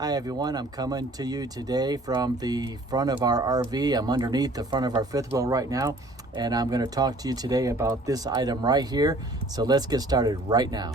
Hi everyone, I'm coming to you today from the front of our RV. I'm underneath the front of our fifth wheel right now, and I'm going to talk to you today about this item right here. So let's get started right now.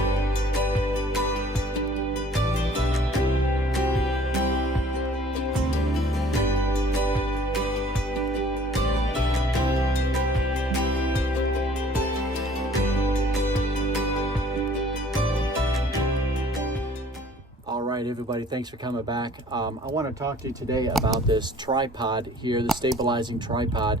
Everybody, thanks for coming back. I want to talk to you today about this tripod here, the stabilizing tripod.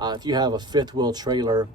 If you have a fifth wheel trailer,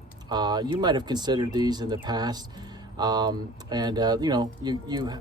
you might have considered these in the past, you know,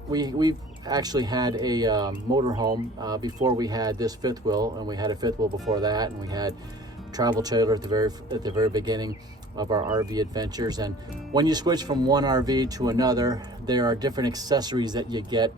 we've actually had a motorhome before we had this fifth wheel, and we had a fifth wheel before that, and we had a travel trailer at the very beginning of our RV adventures. And when you switch from one RV to another, there are different accessories that you get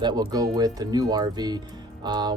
that will go with the new RV.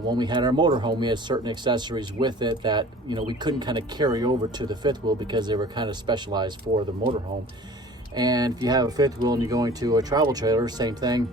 When we had our motorhome, we had certain accessories with it that, you know, we couldn't kind of carry over to the fifth wheel because they were kind of specialized for the motorhome. And if you have a fifth wheel and you're going to a travel trailer, same thing.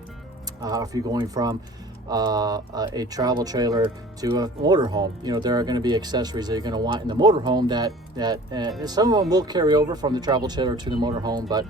If you're going from a travel trailer to a motorhome, you know, there are going to be accessories that you're going to want in the motorhome that some of them will carry over from the travel trailer to the motorhome, but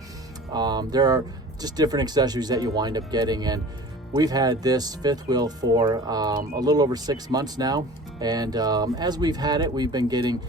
there are just different accessories that you wind up getting. And we've had this fifth wheel for a little over 6 months now, and as we've had it, we've been getting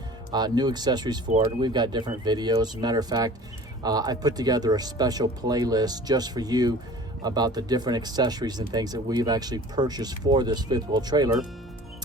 new accessories for it. We've got different videos. As a matter of fact, I put together a special playlist just for you about the different accessories and things that we've actually purchased for this fifth wheel trailer,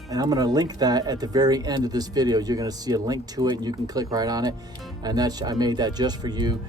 and I'm going to link that at the very end of this video. You're going to see a link to it, and you can click right on it, and I made that just for you.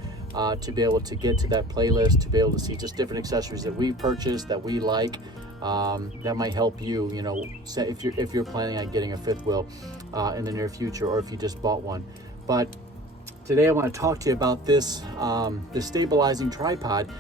To be able to get to that playlist, to be able to see just different accessories that we purchased that we like, that might help you, you know, if you're planning on getting a fifth wheel in the near future, or if you just bought one. But today I want to talk to you about this stabilizing tripod.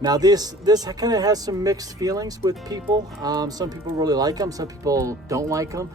Now this kind of has some mixed feelings with people. Some people really like them, some people don't like them.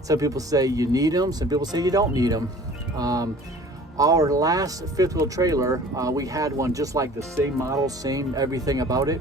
Some people say you need them, some people say you don't need them. Our last fifth wheel trailer, we had one just like the same model, same everything about it.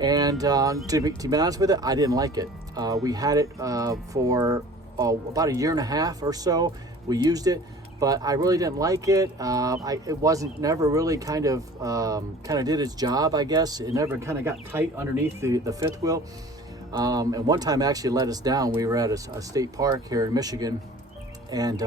And to be honest with it, I didn't like it. We had it for about 1.5 years or so. We used it, but I really didn't like it. It wasn't never really kind of did its job, I guess. It never kind of got tight underneath the fifth wheel. And one time it actually let us down. We were at a state park here in Michigan, and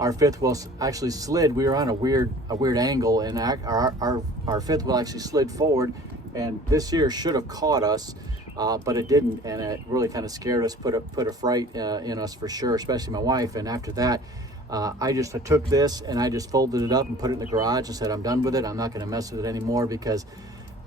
our fifth wheel actually slid. We were on a weird angle, and our fifth wheel actually slid forward, and this here should have caught us, but it didn't, and it really kind of scared us, put a fright in us for sure, especially my wife. And after that, I took this and I just folded it up and put it in the garage and said, I'm done with it. I'm not going to mess with it anymore, because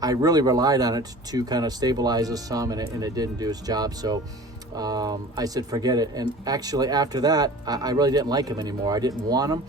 I really relied on it to kind of stabilize us some, and it didn't do its job. So I said forget it. And actually after that, I really didn't like them anymore. I didn't want them.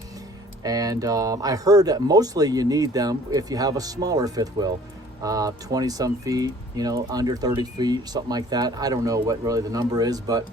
And I heard that mostly you need them if you have a smaller fifth wheel, 20 some feet, you know, under 30 feet, something like that. I don't know what really the number is, but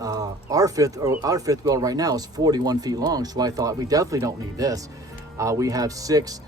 our fifth wheel right now is 41 feet long, so I thought we definitely don't need this. We have 6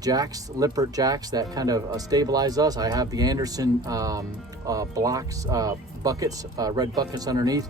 jacks, Lippert jacks that kind of stabilize us. I have the Anderson blocks, buckets, red buckets underneath.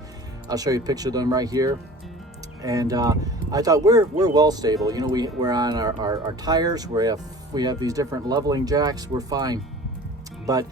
I'll show you a picture of them right here. And I thought we're well stable. You know, we're on our tires. We have these different leveling jacks. We're fine. But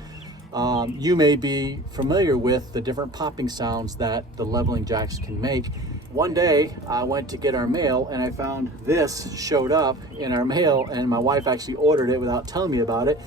you may be familiar with the different popping sounds that the leveling jacks can make. One day I went to get our mail, and I found this showed up in our mail, and my wife actually ordered it without telling me about it.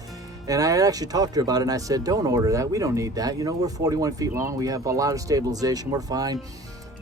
And I had actually talked to her about it, and I said, don't order that. We don't need that. You know, we're 41 feet long. We have a lot of stabilization. We're fine.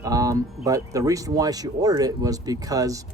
But the reason why she ordered it was because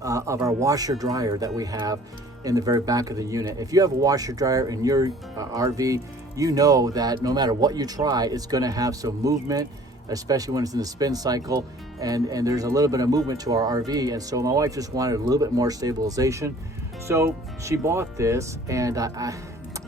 of our washer dryer that we have in the very back of the unit. If you have a washer dryer in your RV, you know that no matter what you try, it's going to have some movement, especially when it's in the spin cycle, and there's a little bit of movement to our RV. And so my wife just wanted a little bit more stabilization, so she bought this. And I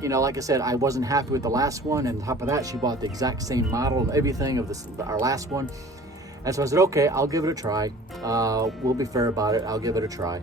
you know, like I said, I wasn't happy with the last one, and on top of that, she bought the exact same model and everything of our last one. And so I said, okay, I'll give it a try. We'll be fair about it. I'll give it a try.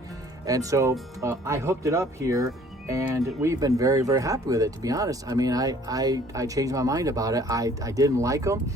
And so I hooked it up here, and we've been very, very happy with it, to be honest. I mean, I changed my mind about it. I didn't like them,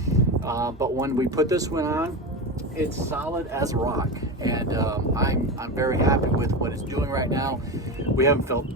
but when we put this one on, it's solid as a rock, and I'm very happy with what it's doing right now. We haven't felt,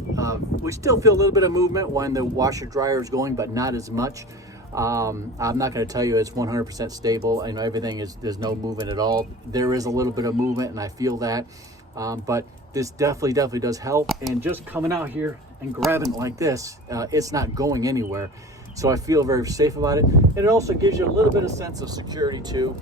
we still feel a little bit of movement when the washer dryer is going, but not as much. I'm not going to tell you it's 100% stable and everything is, there's no movement at all. There is a little bit of movement, and I feel that, but this definitely does help. And just coming out here and grabbing it like this, it's not going anywhere. So I feel very safe about it. And it also gives you a little bit of sense of security too,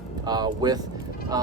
with,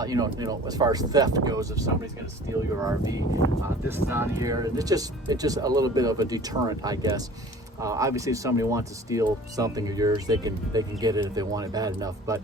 you know, as far as theft goes, if somebody's going to steal your RV, this is on here, and it's just a little bit of a deterrent, I guess. Obviously, if somebody wants to steal something of yours, they can get it if they want it bad enough. But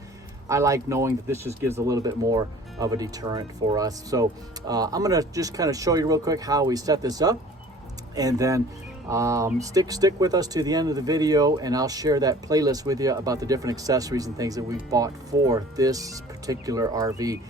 I like knowing that this just gives a little bit more of a deterrent for us. So I'm going to just kind of show you real quick how we set this up, and then stick with us to the end of the video, and I'll share that playlist with you about the different accessories and things that we've bought for this particular RV.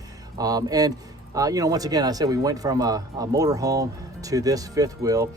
You know, once again, I said we went from a motorhome to this fifth wheel.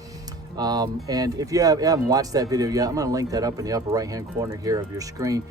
And if you haven't watched that video yet, I'm going to link that up in the upper right hand corner here of your screen.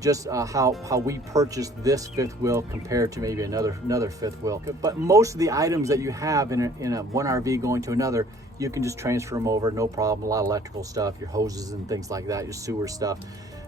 Just how we purchased this fifth wheel compared to maybe another fifth wheel. But most of the items that you have in a one RV going to another, you can just transfer them over, no problem. A lot of electrical stuff, your hoses and things like that, your sewer stuff,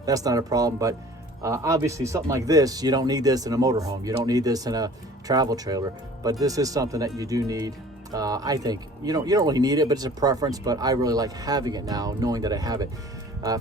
that's not a problem. But obviously something like this, you don't need this in a motorhome, you don't need this in a travel trailer, but this is something that you do need. I think you don't really need it, but it's a preference. But I really like having it now, knowing that I have it.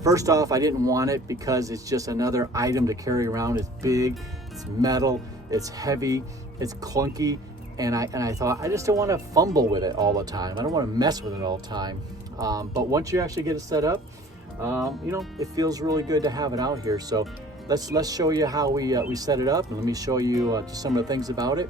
First off, I didn't want it because it's just another item to carry around. It's big, it's metal, it's heavy, it's clunky, and I thought I just don't want to fumble with it all the time. I don't want to mess with it all the time. But once you actually get it set up, you know, it feels really good to have it out here. So let's show you how we set it up, and let me show you just some of the things about it.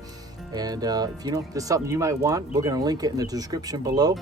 And if you know this is something you might want, we're going to link it in the description below.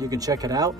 You can check it out.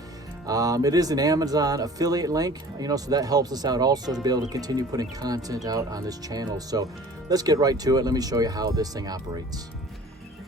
It is an Amazon affiliate link, you know, so that helps us out also to be able to continue putting content out on this channel. So let's get right to it. Let me show you how this thing operates.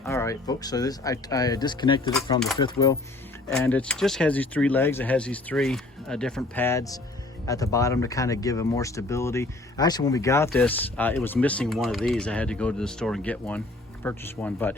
All right, folks, so this I disconnected it from the fifth wheel, and it just has these three legs. It has these three different pads at the bottom to kind of give it more stability. Actually, when we got this, it was missing one of these. I had to go to the store and get one, purchase one, but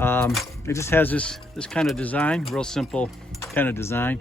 it just has this kind of design, real simple kind of design.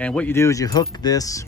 And what you do is you hook this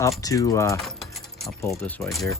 up to, I'll pull it this way here.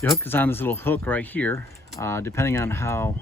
You hook this on this little hook right here, depending on how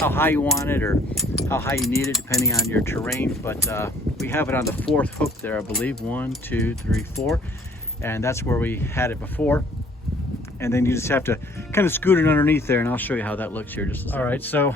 high you want it or how high you need it, depending on your terrain. But we have it on the fourth hook there, I believe. 1, 2, 3, 4, and that's where we had it before. And then you just have to kind of scoot it underneath there, and I'll show you how that looks here just a second. All right, so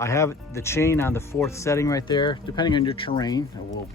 I have the chain on the fourth setting right there. Depending on your terrain, it will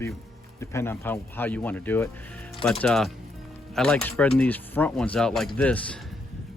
depend on how you want to do it. But I like spreading these front ones out like this.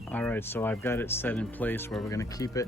All right, so I've got it set in place where we're going to keep it.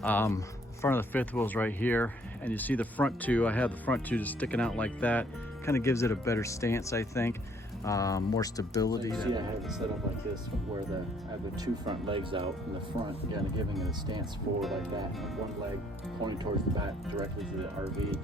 Front of the fifth wheel's right here, and you see the front two. I have the front two just sticking out like that. Kind of gives it a better stance, I think. More stability. So you see, I have it set up like this, where I have the two front legs out in the front, again, giving it a stance forward like that. And one leg pointing towards the back directly to the RV.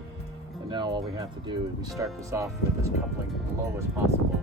And now all we have to do is we start this off with this coupling low as possible,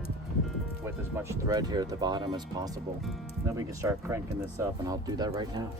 with as much thread here at the bottom as possible. And then we can start cranking this up, and I'll do that right now.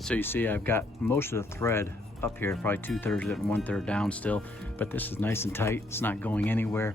So you see, I've got most of the thread up here, probably 2/3 of it and 1/3 down still, but this is nice and tight. It's not going anywhere.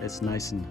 It's nice and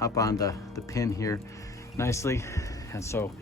up on the pin here nicely. And so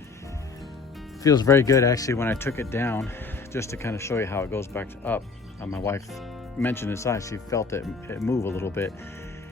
it feels very good actually when I took it down, just to kind of show you how it goes back up. My wife mentioned this, I actually felt it move a little bit.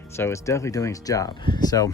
So it's definitely doing its job. So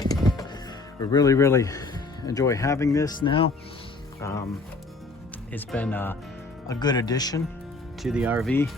we really enjoy having this now. It's been a good addition to the RV.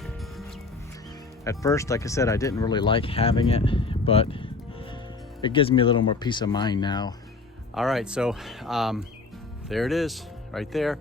At first, like I said, I didn't really like having it, but it gives me a little more peace of mind now. All right, so there it is right there.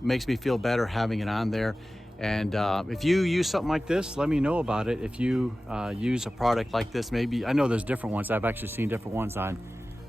Makes me feel better having it on there. And if you use something like this, let me know about it. If you use a product like this, maybe, I know there's different ones. I've actually seen different ones on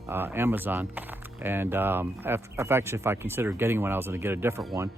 Amazon. And if I considered getting one, I was gonna get a different one.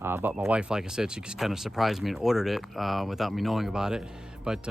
But my wife, like I said, she just kind of surprised me and ordered it without me knowing about it. But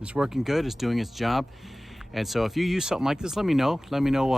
it's working good, it's doing its job. And so if you use something like this, let me know. Let me know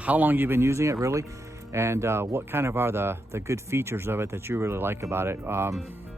how long you've been using it, really, and what kind of are the good features of it that you really like about it.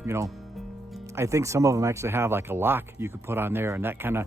You know, I think some of them actually have like a lock you could put on there, and that kind of,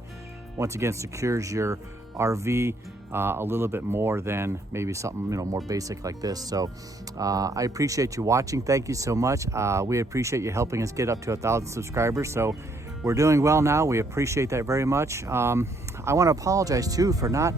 once again, secures your RV a little bit more than maybe something, you know, more basic like this. So I appreciate you watching. Thank you so much. We appreciate you helping us get up to 1,000 subscribers. So we're doing well now. We appreciate that very much. I want to apologize too for not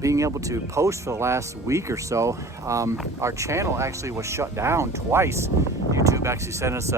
being able to post for the last week or so. Our channel actually was shut down twice. YouTube actually sent us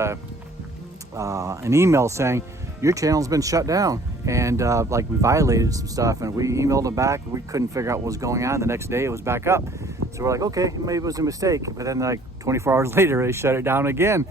an email saying your channel's been shut down, and like we violated some stuff, and we emailed them back and we couldn't figure out what was going on. The next day it was back up, so we're like, okay, maybe it was a mistake. But then like 24 hours later they shut it down again,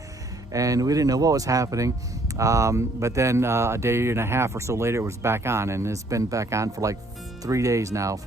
and we didn't know what was happening. But then a day and a half or so later it was back on, and it's been back on for like 4 days now.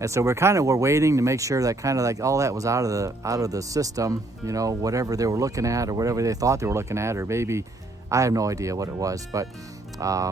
And so we're waiting to make sure that kind of like all that was out of the system, you know, whatever they were looking at or whatever they thought they were looking at, or maybe I have no idea what it was. But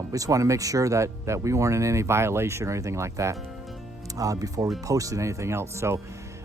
we just want to make sure that we weren't in any violation or anything like that before we posted anything else. So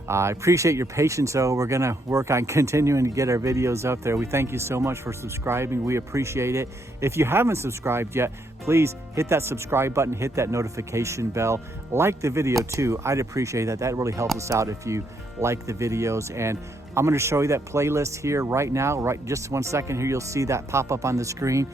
I appreciate your patience. So we're gonna work on continuing to get our videos up there. We thank you so much for subscribing. We appreciate it. If you haven't subscribed yet, please hit that subscribe button, hit that notification bell, like the video too. I'd appreciate that. That really helps us out if you like the videos. And I'm going to show you that playlist here right now. Right, just 1 second here, you'll see that pop up on the screen.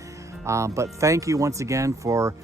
But thank you once again for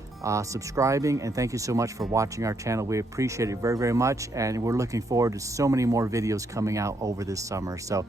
subscribing, and thank you so much for watching our channel. We appreciate it very, very much, and we're looking forward to so many more videos coming out over this summer. So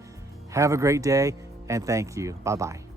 have a great day, and thank you. Bye-bye.